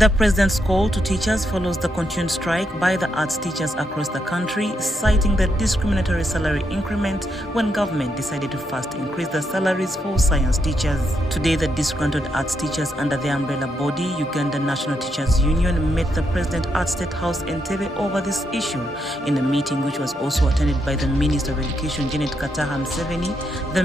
The president's call to teachers follows the continued strike by the arts teachers across the country, citing the discriminatory salary increment when government decided to first increase the salaries for science teachers. Today, the disgruntled arts teachers under the umbrella body, Uganda National Teachers Union, met the president at State House Entebbe over this issue in a meeting which was also attended by the Minister of Education, Janet Museveni, the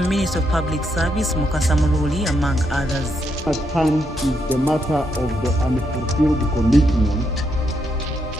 Minister of Public Service, Mukasa Mululi, among others. At hand is the matter of the unfulfilled commitment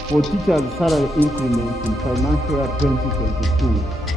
for teachers' salary increments in financial year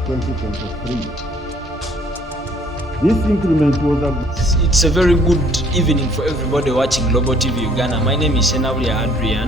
2022-2023. This increment was It's a very good evening for everybody watching Global TV Uganda. My name is Senabria Adrian,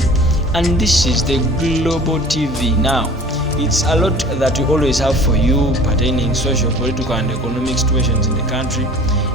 and this is the Global TV. Now, it's a lot that we always have for you pertaining social, political, and economic situations in the country.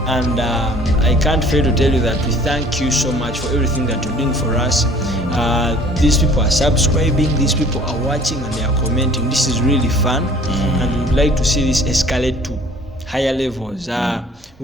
And I can't fail to tell you that we thank you so much for everything that you're doing for us. These people are subscribing, these people are watching, and they are commenting. This is really fun, and we would like to see this escalate to higher levels. We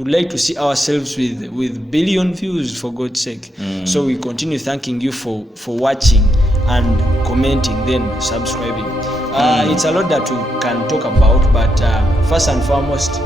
would like to see ourselves with billion views, for God's sake. So we continue thanking you for watching and commenting, then subscribing. It's a lot that we can talk about, but first and foremost,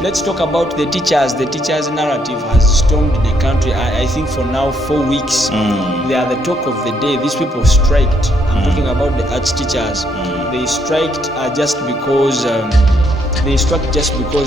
let's talk about the teachers. The teachers' narrative has stormed the country. I think for now 4 weeks. They are the talk of the day. These people striked. I'm talking about the arts teachers. They striked just because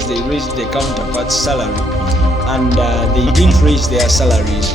they raised the counterparts' salary, and they didn't raise their salaries.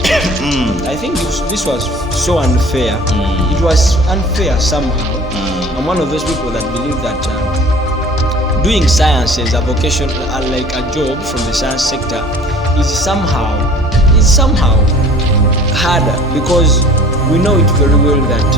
I think this was so unfair. It was unfair somehow. I'm one of those people that believe that doing science as a vocation, like a job from the science sector, is somehow harder, because we know it very well that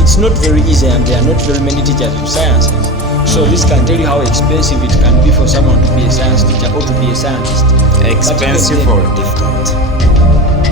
it's not very easy, and there are not very many teachers of sciences. So this can tell you how expensive it can be for someone to be a science teacher or to be a scientist. Expensive or difficult?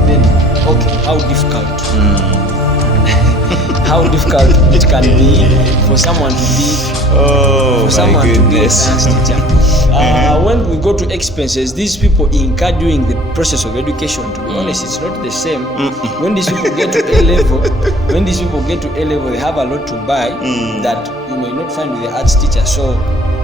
Then, okay, how difficult? How difficult it can be for someone to be a science teacher. When we go to expenses, these people incur during the process of education. To be honest, it's not the same. When these people get to A level, they have a lot to buy that you may not find with the arts teacher. So,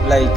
like,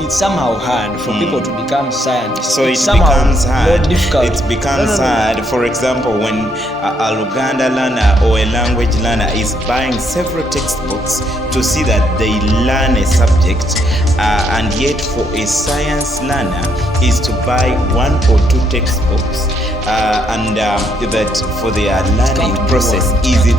it's somehow hard for people to become scientists. So it's it becomes hard. More difficult. It becomes hard. For example, when a Luganda learner or a language learner is buying several textbooks to see that they learn a subject, and yet for a science learner is to buy 1 or 2 textbooks, and that for their learning process, is it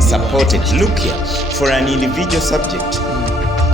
supported? Look here, for an individual subject,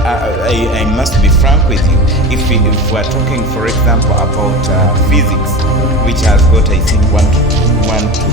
I must be frank with you. If we're talking, for example, about physics, which has got, I think, 1 to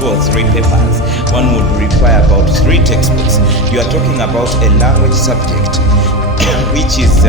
2 or 3 papers, one would require about 3 textbooks. You are talking about a language subject which is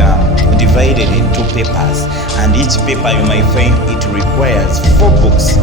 divided in 2 papers, and each paper you might find it requires 4 books.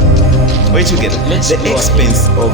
Wait together. The expense of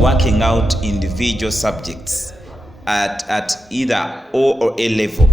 working out individual subjects at either O or A level,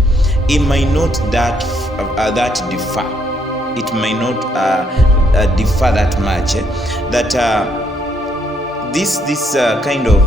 it might not that differ. It may not differ that much. This kind of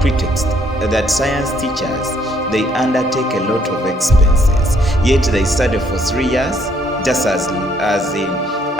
pretext that science teachers, they undertake a lot of expenses, yet they study for 3 years, just as in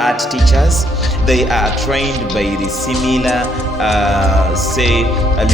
art teachers. They are trained by the similar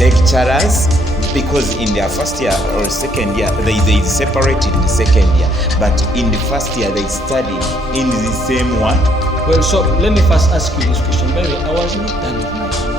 lecturers, because in their first year or second year they separate in the second year, but in the first year they study in the same one. Well, so let me first ask you this question. By the way, I was not done with my intro.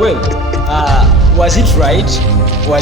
Well, was it right for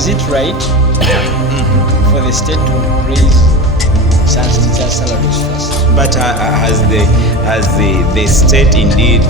the state to raise science teachers' salaries first? But has the state indeed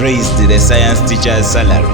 raised the science teachers' salary?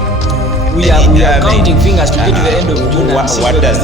We are counting fingers to get to the end of June. What does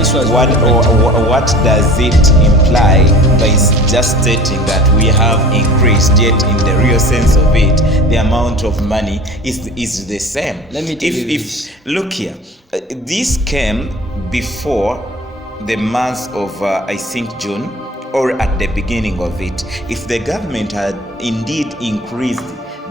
it imply by just stating that we have increased, yet in the real sense of it, the amount of money is the same? Let me tell you this. Look here, this came before the month of I think June, or at the beginning of it. If the government had indeed increased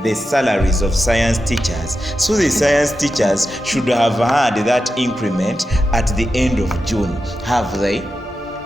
the salaries of science teachers. So the science teachers should have had that increment at the end of June. Have they?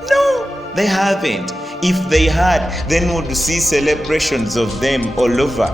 No, they haven't. If they had, then we would see celebrations of them all over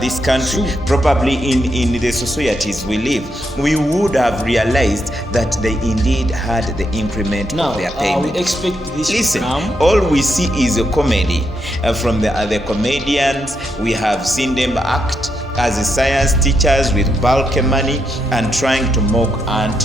this country. Probably in the societies we live, we would have realized that they indeed had the increment of their payment. We expect this. Listen, all we see is a comedy from the other comedians. We have seen them act as science teachers with bulk money and trying to mock art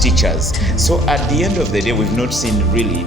teachers. So at the end of the day, we've not seen really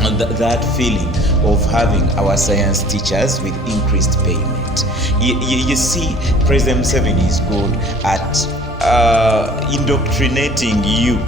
that feeling of having our science teachers with increased payment. You see, President Museveni is good at indoctrinating you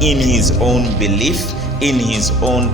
in his own belief, in his own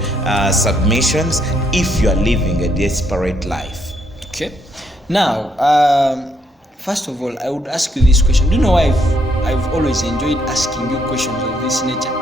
submissions, if you are living a desperate life. Okay. Now, first of all, I would ask you this question. Do you know why I've always enjoyed asking you questions of this nature?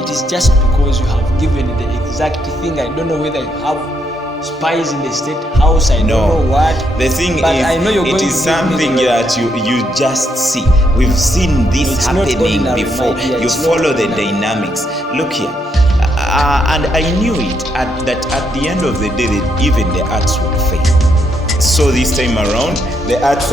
It is just because you have given the exact thing. I don't know whether you have spies in the state house. I don't know what. The thing but is, I know you're it going is to something that you just see. We've seen this happening before. You follow the dynamics. Look here. And I knew it that at the end of the day, that even the arts would fail. So this time around, the arts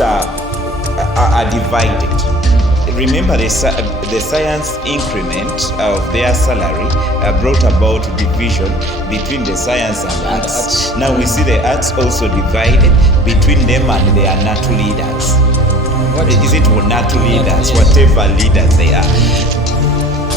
are divided. Remember, the science increment of their salary brought about division between the science and arts. Now we see the arts also divided between them and their NATO leaders. What is it? NATO leaders, whatever leaders they are.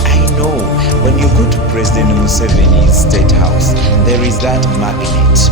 I know when you go to President Museveni's state house, there is that magnet.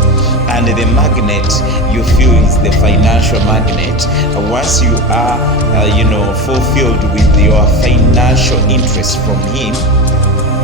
And the magnet you feel is the financial magnet. Once you are, fulfilled with your financial interest from him,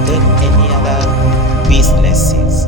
then any other businesses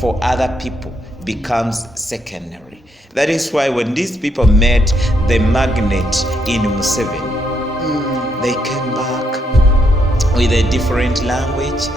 for other people becomes secondary. That is why when these people met the magnet in Museveni, they came back with a different language.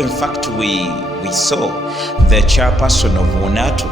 In fact, we saw the chairperson of UNATO,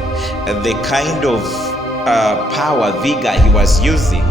the kind of power, vigor he was using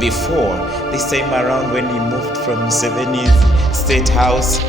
before. This time around, when he moved from Museveni's state house,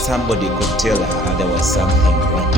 somebody could tell her there was something wrong.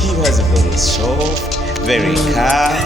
He was very soft, very calm,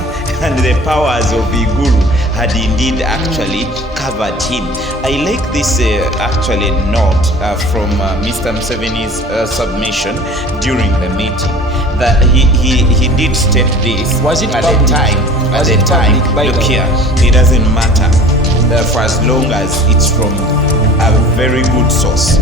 and the powers of Iguru had indeed actually covered him. I like this actually note from Mr. Museveni's submission during the meeting, that he did state this. Was it at public? the time? Was At it the time, public? look here, it doesn't matter for as long as it's from a very good source.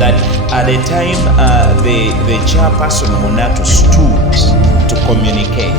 That at the time the chairperson Munato stood to communicate,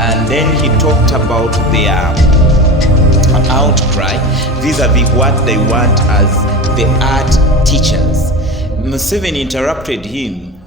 and then he talked about their outcry vis-a-vis what they want as the art teachers. Museveni interrupted him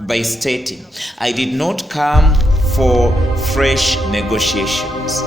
by stating, "I did not come for fresh negotiations.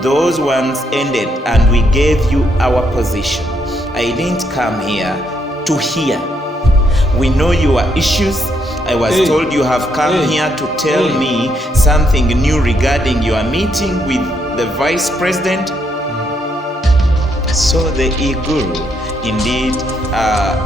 Those ones ended and we gave you our position. I didn't come here to hear. We know your issues. I was told you have come here to tell me something new regarding your meeting with the vice president." So the Iguru indeed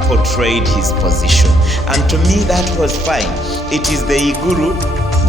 portrayed his position, and to me that was fine. It is the Iguru,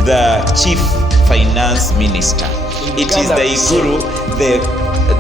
the chief finance minister. It is the Iguru,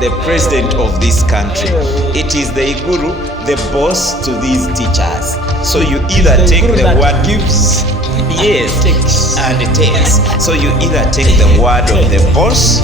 the president of this country. It is the Iguru, the boss to these teachers. So you either take the word gives, yes, and it takes. So you either take the word of the boss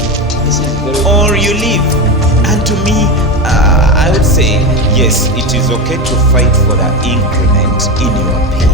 or you leave. And to me, I would say, yes, it is okay to fight for the increment in your pay.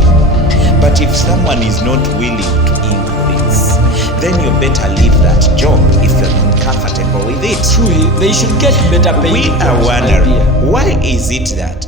But if someone is not willing to increase, then you better leave that job if you're not comfortable with it. True, they should get better pay. We are wondering, why is it that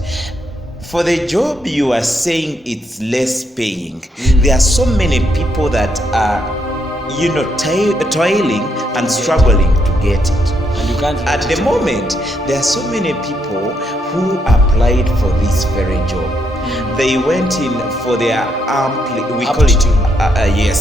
for the job you are saying it's less paying, there are so many people that are, toiling and struggling to get it. And you can't. At the moment, there are so many people who applied for this very job. They went in for their Aptitude.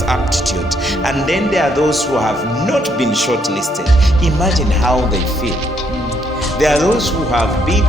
aptitude. And then there are those who have not been shortlisted. Imagine how they feel. There are those who have been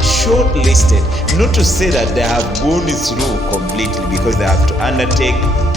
shortlisted, not to say that they have gone through completely because they have to undertake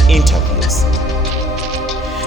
interviews,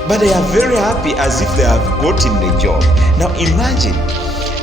but they are very happy as if they have gotten the job. Now imagine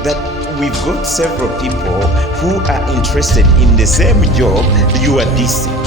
that we've got several people who are interested in the same job you are dissing.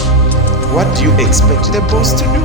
What do you expect the boss to do?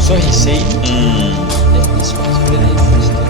So he said that this was very interesting.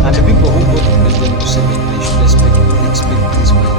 And the people who go to President Museveni, they should expect this weather.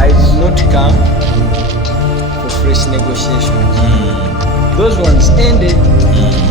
I did not come for fresh negotiations. Those ones ended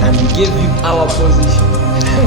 and we gave you our position.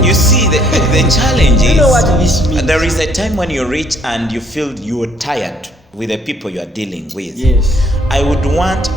You see, the challenge is, you know what this means? There is a time when you reach and you feel you're tired with the people you are dealing with. Yes. I would want,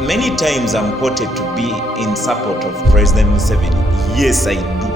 many times I'm quoted to be in support of President Museveni. Yes, I do.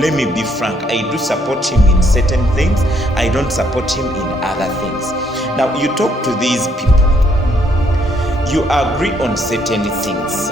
Let me be frank, I do support him in certain things. I don't support him in other things. Now, you talk to these people, you agree on certain things.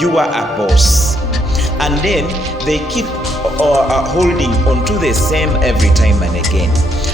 You are a boss. And then they keep holding on to the same every time and again.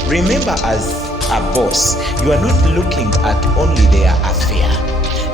Remember, as a boss, you are not looking at only their affair.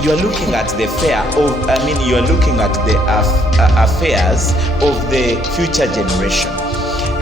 You are looking at the you are looking at the affairs of the future generation.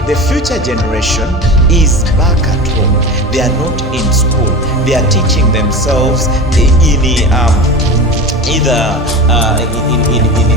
The future generation is back at home. They are not in school. They are teaching themselves in either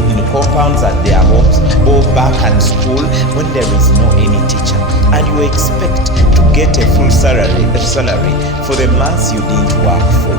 in compounds at their homes or back at school when there is no any teacher. And you expect to get a full salary for the months you didn't work for.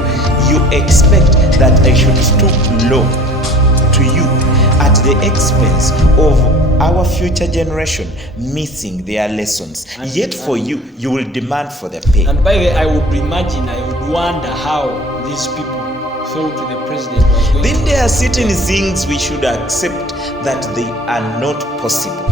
You expect that I should stoop low to you at the expense of our future generation missing their lessons. Yet for you will demand for the pay. And by the way, I would wonder how these people thought the president was going Then there are certain things we should accept that they are not possible.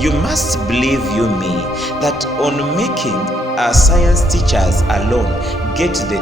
You must believe me that on making our science teachers alone get the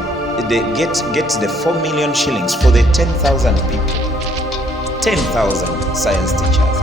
4 million shillings for the 10,000 people, 10,000 science teachers,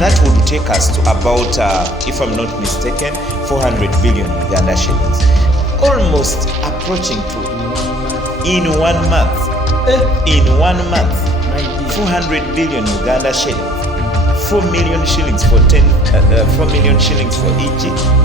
that would take us to about, if I'm not mistaken, 400 billion Uganda shillings, almost approaching to in 1 month. In 1 month, 400 billion Uganda shillings. 4 million shillings for 4 million shillings for each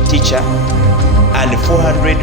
teacher, and 400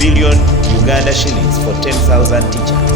billion Uganda shillings for 10,000 teachers.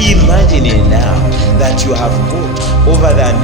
Imagine now that you have got over than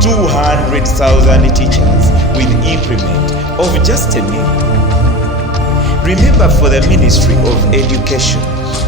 200,000 teachers with increment of just $1 million. Remember, for the Ministry of Education,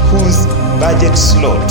whose budget slot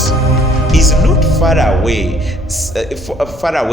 is not far away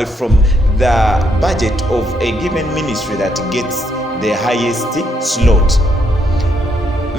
from the budget of a given ministry that gets the highest slot.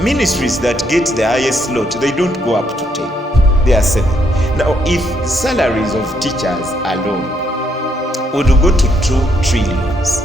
Ministries that get the highest slot, they don't go up to 10, they are 7. Now, if salaries of teachers alone would go to 2 trillions,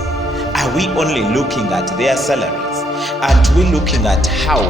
are we only looking at their salaries? Aren't we looking at how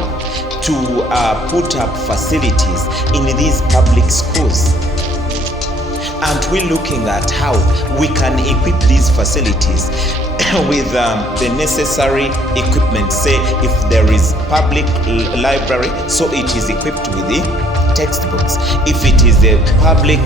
to put up facilities in these public schools? Aren't we looking at how we can equip these facilities with the necessary equipment? Say, if there is public library, so it is equipped with the textbooks. If it is a public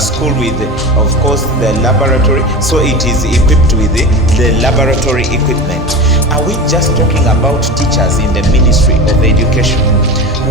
school with, of course, the laboratory, so it is equipped with the laboratory equipment. Are we just talking about teachers in the Ministry of Education?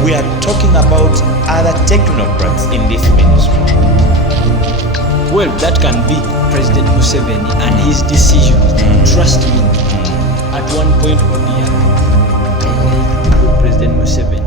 We are talking about other technocrats in this ministry. Well, that can be President Museveni and his decisions. Trust me, at one point or the other, President Museveni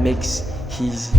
makes his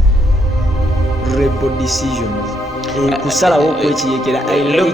rebel decisions. Look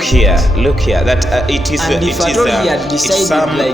here, that it is some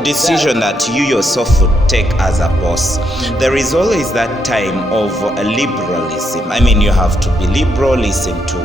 decision that you yourself would take as a boss. There is always that time of liberalism. I mean, you have to be liberal, listen to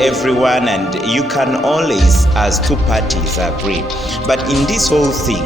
everyone, and you can always, as 2 parties, agree. But in this whole thing,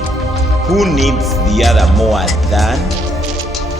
who needs the other more than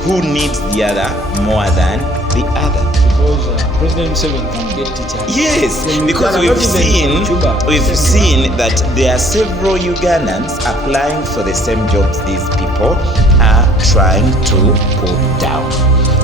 who needs the other more than the other. Because President Museveni can get teachers. Yes, Then because Uganda, we've seen that there are several Ugandans applying for the same jobs these people are trying to pull down.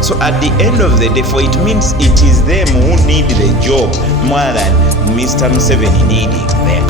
So at the end of the day, for it means it is them who need the job more than Mr. Museveni needing them.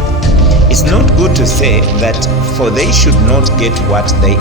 It's not good to say that for they should not get what they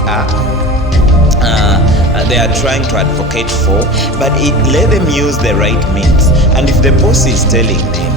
are trying to advocate for, but let them use the right means. And if the boss is telling them,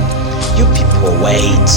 you people wait,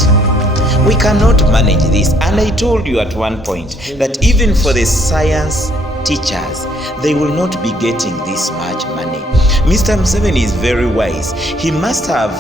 we cannot manage this. And I told you at one point that even for the science teachers, they will not be getting this much money. Mr. Museveni is very wise. He must have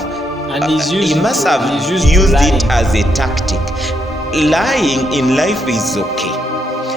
used it as a tactic. Lying in life is okay.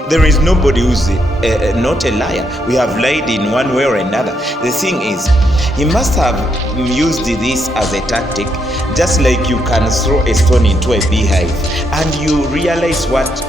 There is nobody who's not a liar. We have lied in one way or another. The thing is, he must have used this as a tactic, just like you can throw a stone into a beehive and you realize what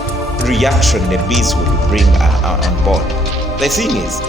reaction the bees will bring on board. The thing is,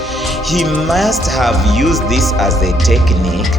he must have used this as a technique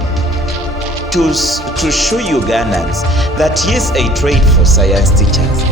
to show Ugandans that yes, I trade for science teachers.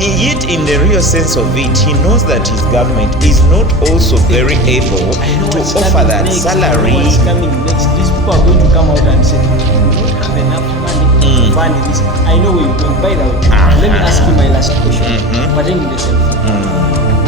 Yet in the real sense of it, he knows that his government is not also very able to offer that salary. What's coming next? These people are going to come out and say, we don't have enough money to fund this. I know we will. By the way, let me ask you my last question. But then in the same thing,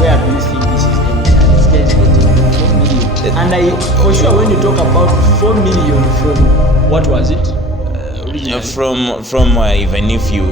where do you think this is ending? This guy is getting 4 million. And for sure, when you talk about 4 million from, what was it? From even if you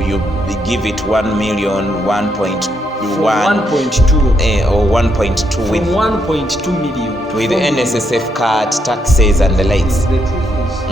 give it 1 million, 1.1 1.2 or 1.2 with 1.2 million with the NSSF cut, taxes and the likes. The truth is,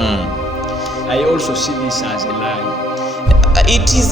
I also see this as a lie. It is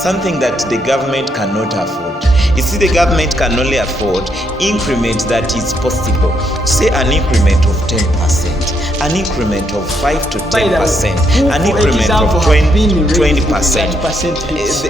something that the government cannot afford. You see, the government can only afford increment that is possible. Say an increment of 10%, an increment of 5 to 10%, an increment of 20%.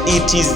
It is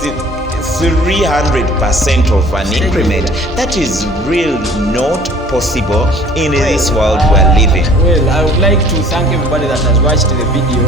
300% of an increment. That is really not possible in this world we are living. Well, I would like to thank everybody that has watched the video.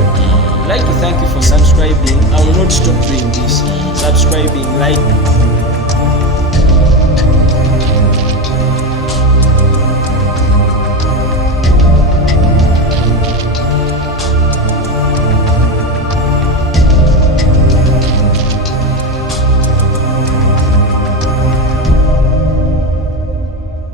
I'd like to thank you for subscribing. I will not stop doing this. Subscribing, like.